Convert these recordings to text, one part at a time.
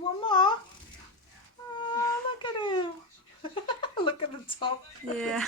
You want more? Oh, look at him. Look at the top. Yeah.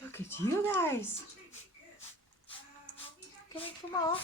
Look at you guys. Coming for more?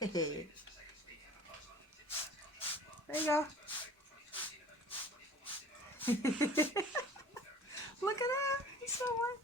There you go. Look at that. He's so one.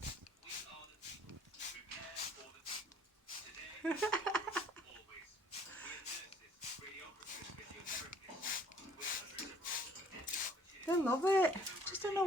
They love it. Just don't know